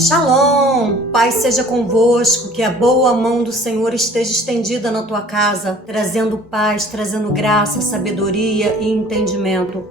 Shalom! Paz seja convosco, que a boa mão do Senhor esteja estendida na tua casa, trazendo paz, trazendo graça, sabedoria e entendimento.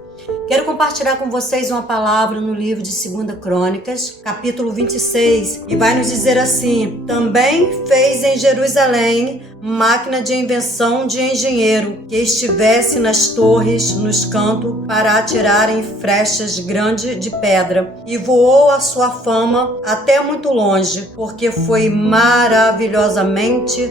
Quero compartilhar com vocês uma palavra no livro de 2 Crônicas, capítulo 26, e vai nos dizer assim: também fez em Jerusalém máquina de invenção de engenheiro, que estivesse nas torres, nos cantos, para atirarem flechas grandes de pedra, e voou a sua fama até muito longe, porque foi maravilhosamente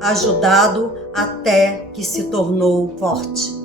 ajudado até que se tornou forte.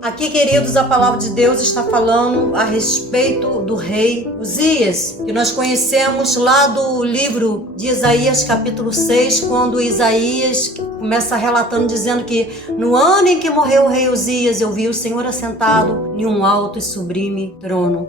Aqui, queridos, a palavra de Deus está falando a respeito do rei Uzias, que nós conhecemos lá do livro de Isaías, capítulo 6, quando Isaías começa relatando, dizendo que no ano em que morreu o rei Uzias, eu vi o Senhor assentado em um alto e sublime trono.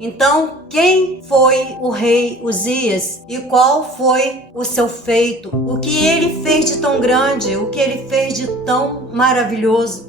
Então, quem foi o rei Uzias e qual foi o seu feito? O que ele fez de tão grande? O que ele fez de tão maravilhoso?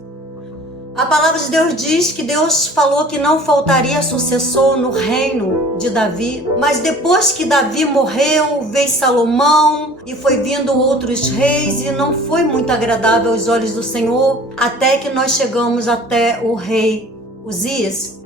A palavra de Deus diz que Deus falou que não faltaria sucessor no reino de Davi, mas depois que Davi morreu, veio Salomão e foi vindo outros reis e não foi muito agradável aos olhos do Senhor, até que nós chegamos até o rei Uzias.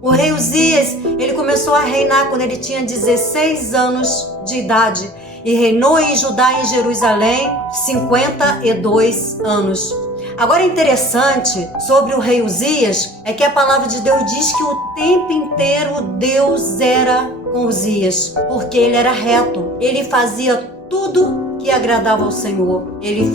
O rei Uzias, ele começou a reinar quando ele tinha 16 anos de idade e reinou em Judá e em Jerusalém 52 anos. Agora, interessante sobre o rei Uzias é que a palavra de Deus diz que o tempo inteiro Deus era com Uzias, porque ele era reto, ele fazia tudo que agradava ao Senhor. Ele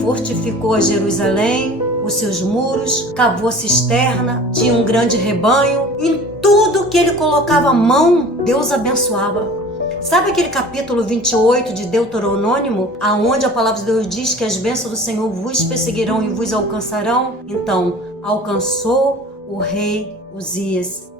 fortificou a Jerusalém, os seus muros, cavou cisterna, tinha um grande rebanho. Em tudo que ele colocava a mão, Deus abençoava. Sabe aquele capítulo 28 de Deuteronômio, aonde a palavra de Deus diz que as bênçãos do Senhor vos perseguirão e vos alcançarão? Então, alcançou o rei Uzias.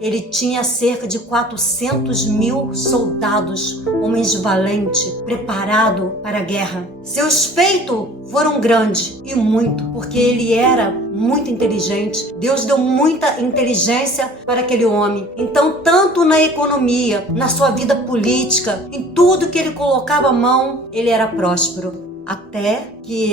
Ele tinha cerca de 400.000 soldados, homens valentes, preparados para a guerra. Seus feitos foram grandes e muito, porque ele era muito inteligente. Deus deu muita inteligência para aquele homem. Então, tanto na economia, na sua vida política, em tudo que ele colocava a mão, ele era próspero. Até que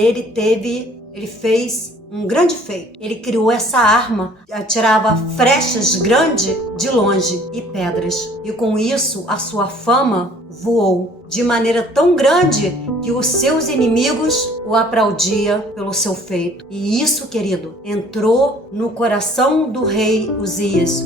ele fez um grande feito. Ele criou essa arma, atirava flechas grandes de longe e pedras. E com isso, a sua fama voou de maneira tão grande que os seus inimigos o aplaudiam pelo seu feito. E isso, querido, entrou no coração do rei Uzias.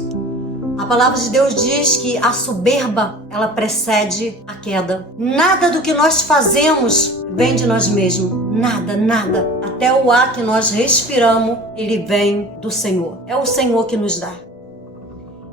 A palavra de Deus diz que a soberba, ela precede a queda. Nada do que nós fazemos vem de nós mesmos. Nada, nada. Até o ar que nós respiramos, ele vem do Senhor. É o Senhor que nos dá.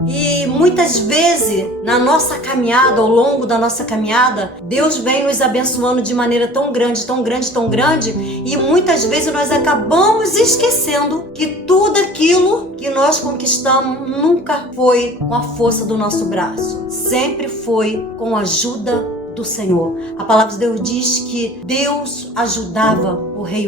E muitas vezes, na nossa caminhada, ao longo da nossa caminhada, Deus vem nos abençoando de maneira tão grande, tão grande, tão grande, e muitas vezes nós acabamos esquecendo que tudo aquilo que nós conquistamos nunca foi com a força do nosso braço, sempre foi com a ajuda do Senhor. A palavra de Deus diz que Deus ajudava o rei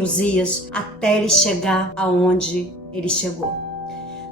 Uzias até ele chegar aonde ele chegou.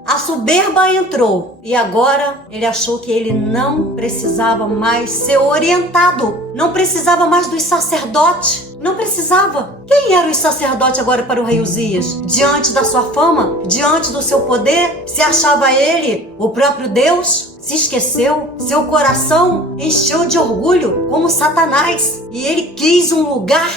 A soberba entrou e agora ele achou que ele não precisava mais ser orientado, não precisava mais dos sacerdotes, não precisava. Quem eram os sacerdotes agora para o rei Uzias? Diante da sua fama, diante do seu poder, se achava ele o próprio Deus? Se esqueceu, seu coração encheu de orgulho, como Satanás. E ele quis um lugar.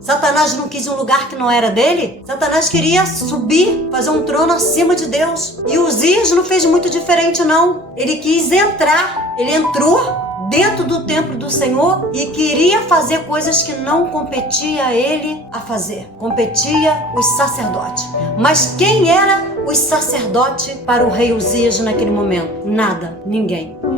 Satanás não quis um lugar que não era dele. Satanás queria subir, fazer um trono acima de Deus. E Uzias não fez muito diferente, não. Ele quis entrar. Ele entrou dentro do templo do Senhor e queria fazer coisas que não competia a ele a fazer. Competia os sacerdotes. Mas quem era os sacerdotes para o rei Uzias naquele momento? Nada, ninguém.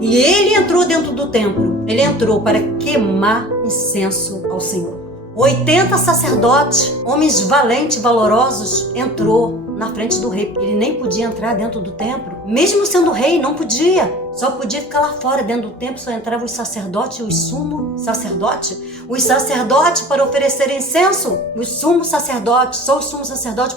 E ele entrou dentro do templo. Ele entrou para queimar incenso ao Senhor. 80 sacerdotes, homens valentes, valorosos, entrou na frente do rei. Ele nem podia entrar dentro do templo. Mesmo sendo rei, não podia. Só podia ficar lá fora. Dentro do templo só entravam os sacerdotes e os sumos sacerdotes. Os sacerdotes para oferecer incenso. Os sumos sacerdotes, só o sumo sacerdote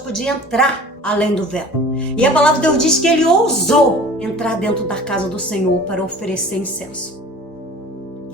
podia entrar além do véu. E a palavra de Deus diz que ele ousou entrar dentro da casa do Senhor para oferecer incenso.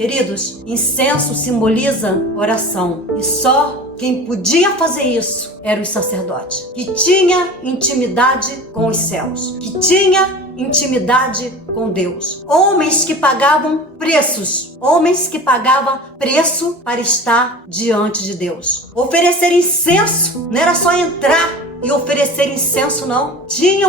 Queridos, incenso simboliza oração e só quem podia fazer isso eram os sacerdotes, que tinha intimidade com os céus, que tinha intimidade com Deus. Homens que pagavam preços, homens que pagavam preço para estar diante de Deus. Oferecer incenso não era só entrar e oferecer incenso, não. Tinha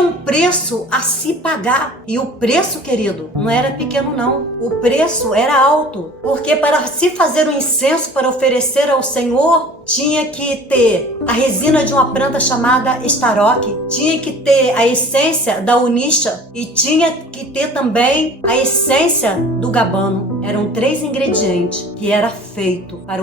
um preço a se pagar. E o preço, querido, não era pequeno, não. O preço era alto. Porque para se fazer um incenso para oferecer ao Senhor, tinha que ter a resina de uma planta chamada estaroque, tinha que ter a essência da onixa e tinha que ter também a essência do gabano. Eram 3 ingredientes que era feito para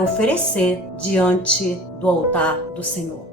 oferecer diante do altar do Senhor.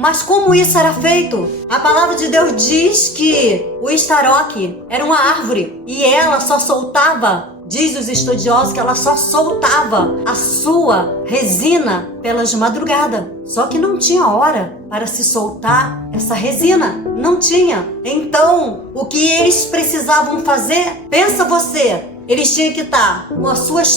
Mas como isso era feito? A palavra de Deus diz que o estaroque era uma árvore e ela só soltava, diz os estudiosos, que ela só soltava a sua resina pelas madrugadas. Só que não tinha hora para se soltar essa resina. Não tinha. Então, o que eles precisavam fazer? Pensa você, eles tinham que estar com as suas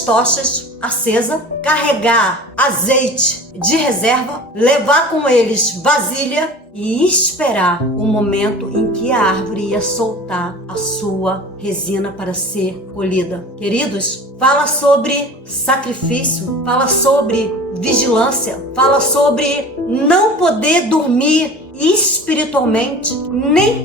tochas acesa, carregar azeite de reserva, levar com eles vasilha e esperar o momento em que a árvore ia soltar a sua resina para ser colhida. Queridos, fala sobre sacrifício, fala sobre vigilância, fala sobre não poder dormir espiritualmente, nem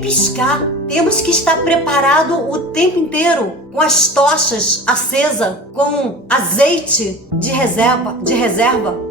piscar. Temos que estar preparado o tempo inteiro, com as tochas acesas, com azeite de reserva.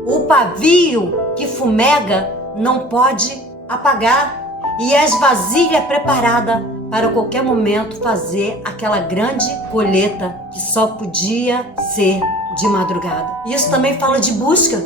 O pavio que fumega não pode apagar e as vasilhas preparadas para qualquer momento fazer aquela grande colheita que só podia ser de madrugada. Isso também fala de busca,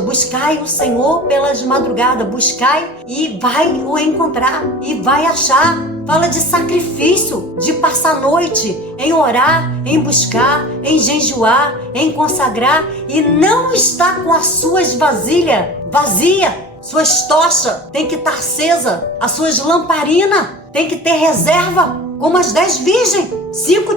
buscai o Senhor pelas madrugadas, buscai e vai o encontrar e vai achar. Fala de sacrifício, de passar a noite em orar, em buscar, em jejuar, em consagrar e não estar com as suas vasilhas vazias. Suas tochas tem que estar acesa, as suas lamparinas tem que ter reserva, como as 10 virgens. 5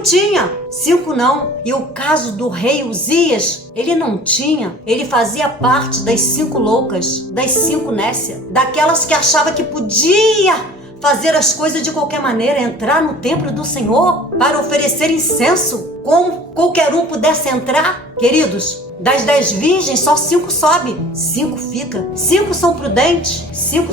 tinha, 5 não. E o caso do rei Uzias, ele não tinha. Ele fazia parte das 5 loucas, das 5 nécias, daquelas que achava que podia fazer as coisas de qualquer maneira, entrar no templo do Senhor para oferecer incenso, como qualquer um pudesse entrar. Queridos, das 10 virgens, só 5 sobe, 5 fica. 5 são prudentes, 5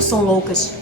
são loucas.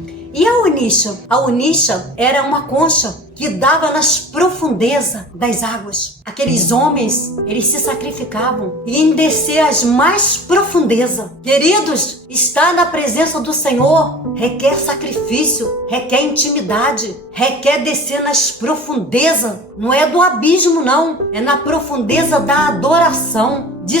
E a onixa? A onixa era uma concha que dava nas profundezas das águas. Aqueles homens, eles se sacrificavam e em descer as mais profundezas. Queridos, estar na presença do Senhor requer sacrifício, requer intimidade, requer descer nas profundezas. Não é do abismo, não. É na profundeza da adoração. De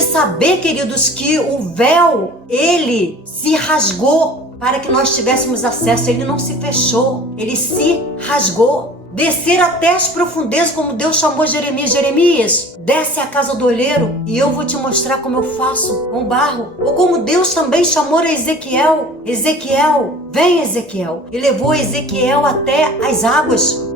saber, queridos, que o véu, ele se rasgou para que nós tivéssemos acesso. Ele não se fechou, ele se rasgou. Descer até as profundezas, como Deus chamou Jeremias. Jeremias, desce à casa do olheiro e eu vou te mostrar como eu faço com barro. Ou como Deus também chamou a Ezequiel. Ezequiel, vem Ezequiel. E levou Ezequiel até as águas.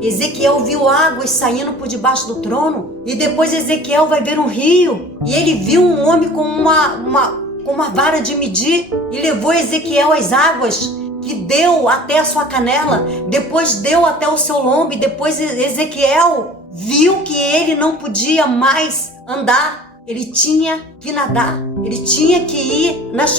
Ezequiel viu águas saindo por debaixo do trono. E depois Ezequiel vai ver um rio. E ele viu um homem com uma vara de medir e levou Ezequiel às águas, que deu até a sua canela, depois deu até o seu lombo, e depois Ezequiel viu que ele não podia mais andar, ele tinha que nadar, ele tinha que ir nas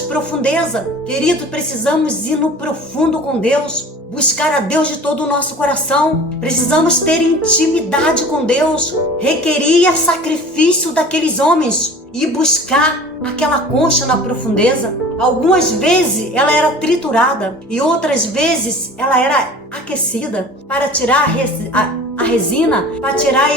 profundezas. Querido, precisamos ir no profundo com Deus, buscar a Deus de todo o nosso coração, precisamos ter intimidade com Deus. Requeria sacrifício daqueles homens e buscar aquela concha na profundeza. Algumas vezes ela era triturada e outras vezes ela era aquecida para tirar a resina, para tirar a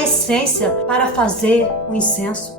essência, para fazer o incenso.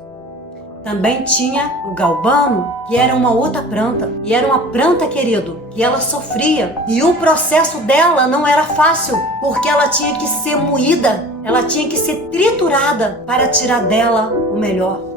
Também tinha o galbano, que era uma outra planta. E era uma planta, querido, que ela sofria. E o processo dela não era fácil, porque ela tinha que ser moída, ela tinha que ser triturada para tirar dela o melhor.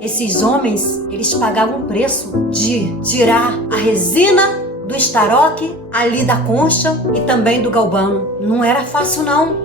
Esses homens, eles pagavam o preço de tirar a resina do estaroque, ali da concha e também do galbano. Não era fácil, não.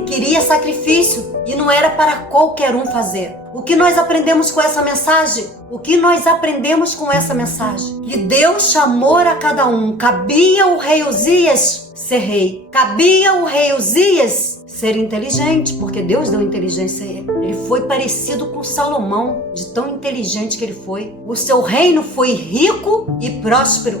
e queria sacrifício, e não era para qualquer um fazer. O que nós aprendemos com essa mensagem? O que nós aprendemos com essa mensagem? Que Deus chamou a cada um. Cabia o rei Uzias ser rei. Cabia o rei Uzias ser inteligente, porque Deus deu inteligência a ele. Ele foi parecido com Salomão, de tão inteligente que ele foi. O seu reino foi rico e próspero,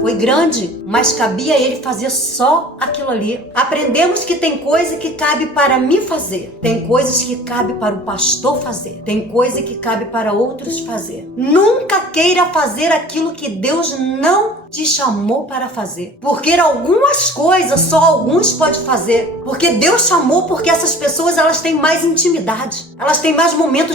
foi grande, mas cabia a ele fazer só aquilo ali. Aprendemos que tem coisa que cabe para mim fazer, tem coisas que cabe para o pastor fazer, tem coisa que cabe para outros fazer. Nunca queira fazer aquilo que Deus não te chamou para fazer, porque algumas coisas só alguns podem fazer, porque Deus chamou, porque essas pessoas elas têm mais intimidade, elas têm mais momento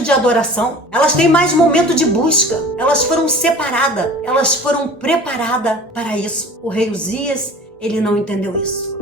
de adoração, elas têm mais momento de busca, elas foram separadas, elas foram preparadas para isso. O rei Uzias, ele não entendeu isso.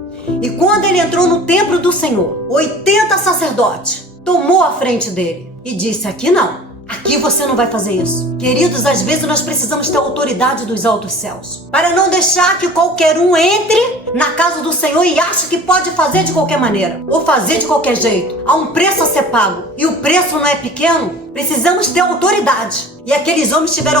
E quando ele entrou no templo do Senhor, 80 sacerdotes tomou a frente dele e disse: aqui não. Aqui você não vai fazer isso. Queridos, às vezes nós precisamos ter autoridade dos altos céus, para não deixar que qualquer um entre na casa do Senhor e ache que pode fazer de qualquer maneira, ou fazer de qualquer jeito. Há um preço a ser pago, e o preço não é pequeno. Precisamos ter autoridade. E aqueles homens tiveram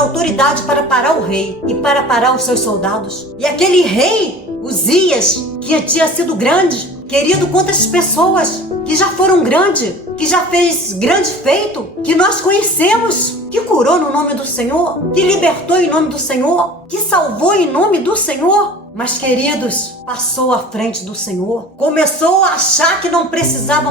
autoridade para parar o rei e para parar os seus soldados. E aquele rei, Uzias, que tinha sido grande, querido, quantas pessoas que já foram grandes, que já fez grande feito, que nós conhecemos, que curou no nome do Senhor, que libertou em nome do Senhor, que salvou em nome do Senhor. Mas, queridos, passou à frente do Senhor, começou a achar que não precisava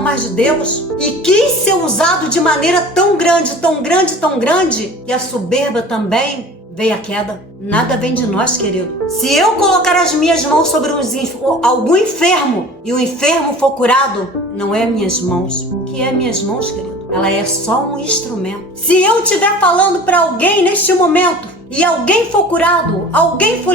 mais de Deus e quis ser usado de maneira tão grande, tão grande, tão grande, que a soberba também veio a queda. Nada vem de nós, querido. Se eu colocar as minhas mãos sobre algum enfermo e o enfermo for curado, não é minhas mãos. O que é minhas mãos, querido? Ela é só um instrumento. Se eu estiver falando para alguém neste momento e alguém for curado, alguém for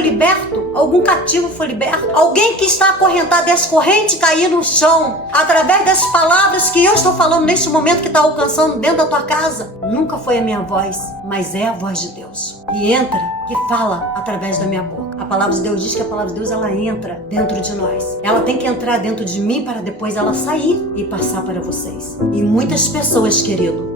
liberto, algum cativo for liberto, alguém que está acorrentado e as correntes cair no chão, através das palavras que eu estou falando neste momento, que está alcançando dentro da tua casa, nunca foi a minha voz, mas é a voz de Deus, que entra, que fala através da minha boca. A palavra de Deus diz que a palavra de Deus, ela entra dentro de nós. Ela tem que entrar dentro de mim para depois ela sair e passar para vocês. E muitas pessoas, querido,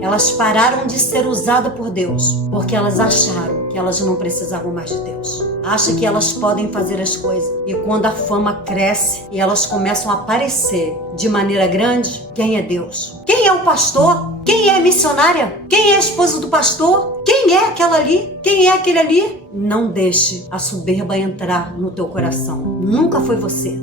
elas pararam de ser usadas por Deus, porque elas acharam que elas não precisavam mais de Deus. Acham que elas podem fazer as coisas. E quando a fama cresce e elas começam a aparecer de maneira grande, quem é Deus? Quem é o pastor? Quem é a missionária? Quem é a esposa do pastor? Quem é aquela ali? Quem é aquele ali? Não deixe a soberba entrar no teu coração. Nunca foi você.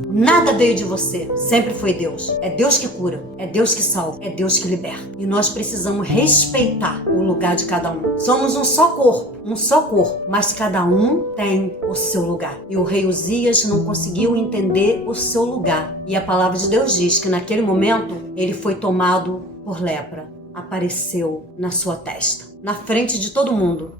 Nada veio de você. Sempre foi Deus. É Deus que cura. É Deus que salva. É Deus que liberta. E nós precisamos respeitar o lugar de cada um. Somos um só corpo. Um só corpo. Mas cada um tem o seu lugar. E o rei Uzias não conseguiu entender o seu lugar. E a palavra de Deus diz que naquele momento ele foi tomado por lepra. Apareceu na sua testa, na frente de todo mundo.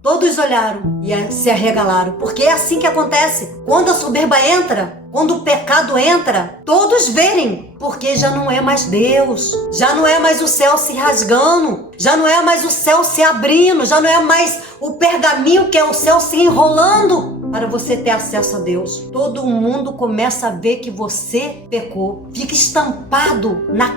Todos olharam e se arregalaram, porque é assim que acontece. Quando a soberba entra, quando o pecado entra, todos verem, porque já não é mais Deus, já não é mais o céu se rasgando, já não é mais o céu se abrindo, já não é mais o pergaminho que é o céu se enrolando para você ter acesso a Deus. Todo mundo começa a ver que você pecou. Fica estampado na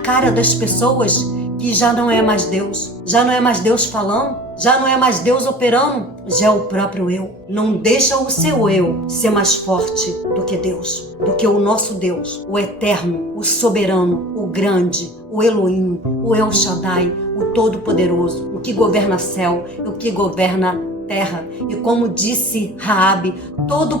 cara das pessoas que já não é mais Deus, já não é mais Deus falando, já não é mais Deus operando, já é o próprio eu. Não deixa o seu eu ser mais forte do que Deus, do que o nosso Deus, o eterno, o soberano, o grande, o Elohim, o El Shaddai, o Todo-Poderoso, o que governa céu, o que governa terra. E como disse Raabe, todo o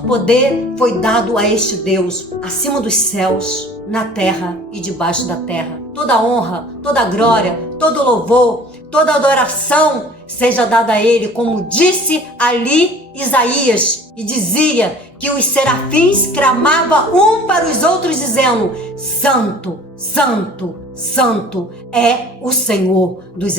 poder foi dado a este Deus, acima dos céus, na terra e debaixo da terra. Toda honra, toda glória, todo louvor, toda adoração seja dada a ele, como disse ali Isaías, e dizia que os serafins clamavam um para os outros, dizendo: Santo, Santo, Santo é o Senhor dos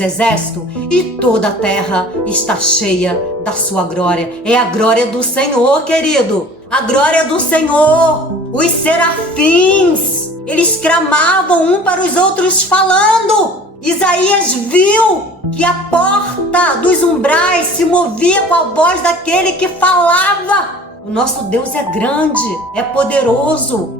exércitos, e toda a terra está cheia da sua glória. É a glória do Senhor, querido, a glória do Senhor. Os serafins, eles clamavam um para os outros falando. Isaías viu que a porta dos umbrais se movia com a voz daquele que falava. O nosso Deus é grande, é poderoso.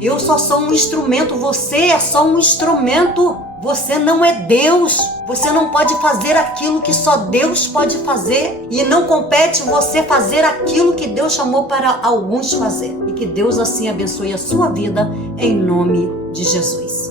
Eu só sou um instrumento, você é só um instrumento. Você não é Deus. Você não pode fazer aquilo que só Deus pode fazer. E não compete você fazer aquilo que Deus chamou para alguns fazer. E que Deus assim abençoe a sua vida em nome de Jesus.